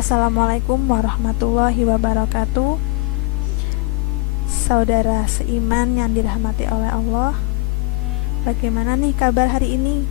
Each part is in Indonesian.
Assalamualaikum warahmatullahi wabarakatuh. Saudara seiman yang dirahmati oleh Allah, bagaimana nih kabar hari ini?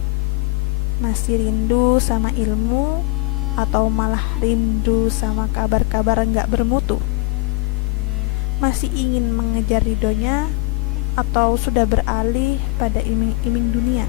Masih rindu sama ilmu atau malah rindu sama kabar-kabar enggak bermutu? Masih ingin mengejar ridhonya atau sudah beralih pada iming-iming dunia?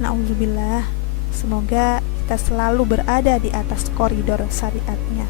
Na'udzubillah. Semoga kita selalu berada di atas koridor syariatnya.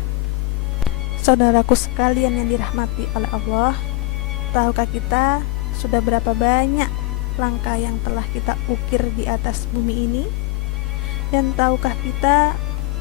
Saudaraku sekalian yang dirahmati oleh Allah, tahukah kita sudah berapa banyak langkah yang telah kita ukir di atas bumi ini? Dan tahukah kita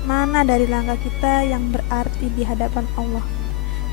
mana dari langkah kita yang berarti di hadapan Allah?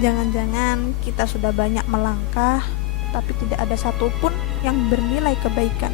Jangan-jangan kita sudah banyak melangkah, tapi tidak ada satupun yang bernilai kebaikan.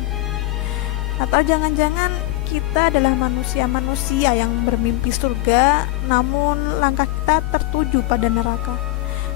Atau jangan-jangan kita adalah manusia-manusia yang bermimpi surga, namun langkah kita tertuju pada neraka.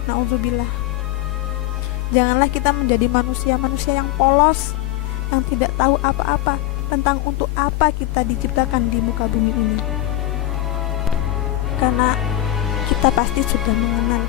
Na'udzubillah. Janganlah kita menjadi manusia-manusia yang polos, yang tidak tahu apa-apa tentang untuk apa kita diciptakan di muka bumi ini. Karena kita pasti sudah mengenal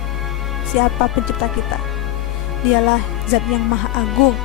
siapa pencipta kita. Dialah zat yang maha agung,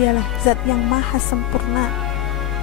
dialah zat yang maha sempurna,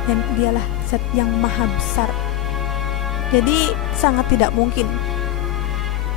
dan dialah zat yang maha besar. Jadi sangat tidak mungkin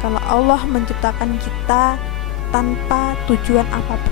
kalau Allah menciptakan kita tanpa tujuan apapun.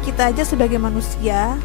Kita aja sebagai manusia,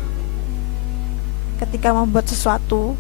ketika membuat sesuatu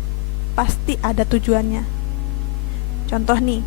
pasti ada tujuannya. Contoh nih,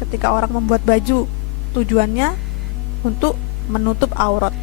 ketika orang membuat baju, tujuannya untuk menutup aurat.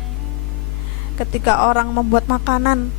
Ketika orang membuat makanan,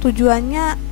tujuannya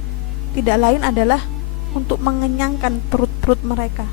tidak lain adalah untuk mengenyangkan perut-perut mereka.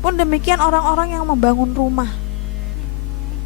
Pun demikian orang-orang yang membangun rumah,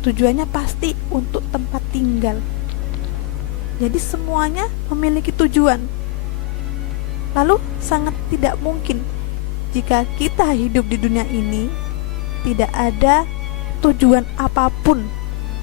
tujuannya pasti untuk tempat tinggal. Jadi semuanya memiliki tujuan. Lalu sangat tidak mungkin jika kita hidup di dunia ini tidak ada tujuan apapun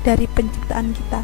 dari penciptaan kita.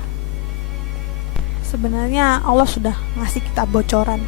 Sebenarnya Allah sudah ngasih kita bocoran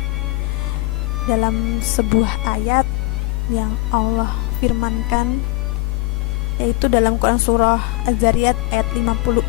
dalam sebuah ayat yang Allah firmankan, yaitu dalam Quran surah Az-Zariyat ayat 56.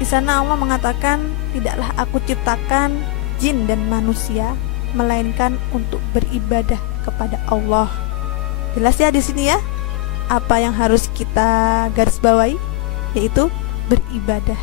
Di sana Allah mengatakan, tidaklah aku ciptakan jin dan manusia melainkan untuk beribadah kepada Allah. Jelas ya di sini ya, apa yang harus kita garis bawahi, yaitu beribadah.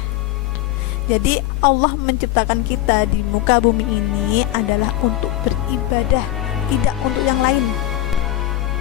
Jadi Allah menciptakan kita di muka bumi ini adalah untuk beribadah, tidak untuk yang lain.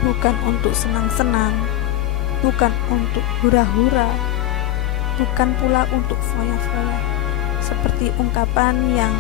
Bukan untuk senang-senang, bukan untuk hura-hura, bukan pula untuk foya-foya. Seperti ungkapan yang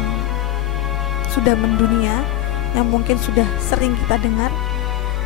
sudah mendunia, yang mungkin sudah sering kita dengar,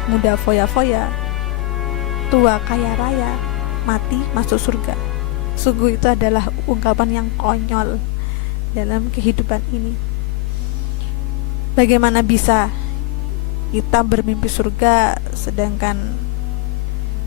muda foya-foya, tua kaya raya, mati masuk surga. Sungguh itu adalah ungkapan yang konyol dalam kehidupan ini. Bagaimana bisa kita bermimpi surga sedangkan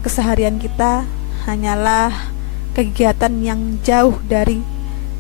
keseharian kita hanyalah kegiatan yang jauh dari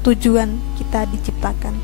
tujuan kita diciptakan.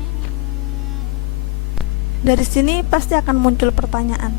Dari sini pasti akan muncul pertanyaan,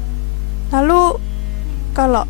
lalu kalau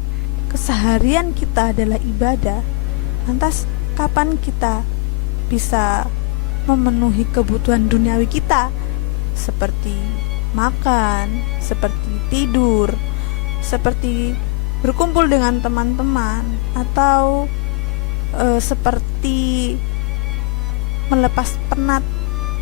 keseharian kita adalah ibadah, lantas kapan kita bisa memenuhi kebutuhan duniawi kita, seperti makan, seperti tidur, seperti berkumpul dengan teman-teman, atau seperti melepas penat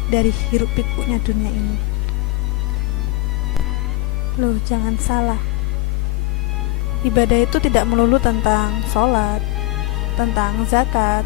dari hiruk pikuknya dunia ini? Loh, jangan salah, ibadah itu tidak melulu tentang sholat, tentang zakat,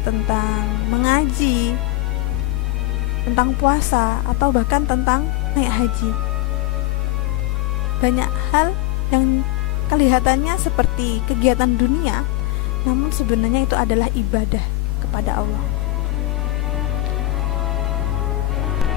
tentang mengaji, tentang puasa, atau bahkan tentang naik haji. Banyak hal yang kelihatannya seperti kegiatan dunia, namun sebenarnya itu adalah ibadah kepada Allah.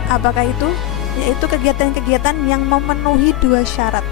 Apakah itu? Yaitu kegiatan-kegiatan yang memenuhi dua syarat.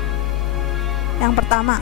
Yang pertama,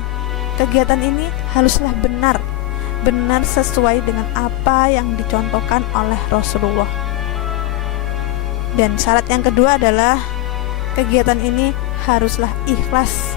kegiatan ini haruslah benar sesuai dengan apa yang dicontohkan oleh Rasulullah. Dan syarat yang kedua adalah kegiatan ini haruslah ikhlas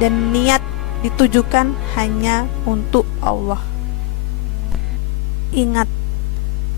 dan niat ditujukan hanya untuk Allah. Ingat,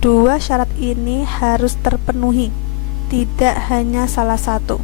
dua syarat ini harus terpenuhi, tidak hanya salah satu.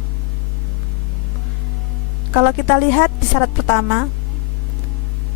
Kalau kita lihat di syarat pertama,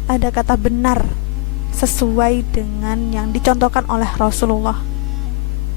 ada kata benar sesuai dengan yang dicontohkan oleh Rasulullah.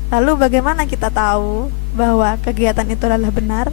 Lalu bagaimana kita tahu bahwa kegiatan itu adalah benar?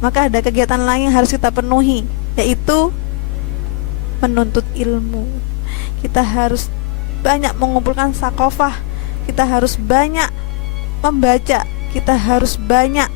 Maka ada kegiatan lain yang harus kita penuhi, yaitu menuntut ilmu. Kita harus banyak mengumpulkan sakofah, kita harus banyak membaca, kita harus banyak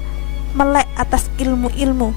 melek atas ilmu-ilmu,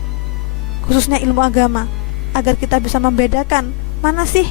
khususnya ilmu agama, agar kita bisa membedakan mana sih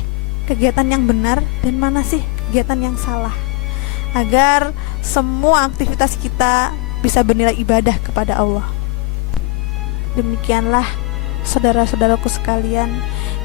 kegiatan yang benar dan mana sih kegiatan yang salah, agar semua aktivitas kita bisa bernilai ibadah kepada Allah. Demikianlah saudara-saudaraku sekalian,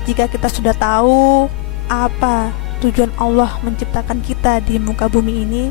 jika kita sudah tahu apa tujuan Allah menciptakan kita di muka bumi ini,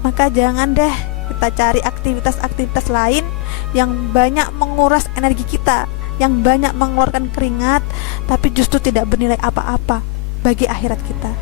maka jangan deh kita cari aktivitas-aktivitas lain yang banyak menguras energi kita, yang banyak mengeluarkan keringat, tapi justru tidak bernilai apa-apa bagi akhirat kita.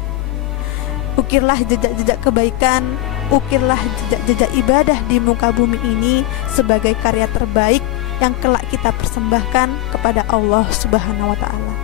Ukirlah jejak-jejak kebaikan, ukirlah jejak-jejak ibadah di muka bumi ini sebagai karya terbaik yang kelak kita persembahkan kepada Allah Subhanahu wa taala.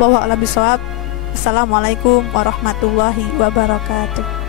Wallahu a'lam bishawab. Assalamualaikum warahmatullahi wabarakatuh.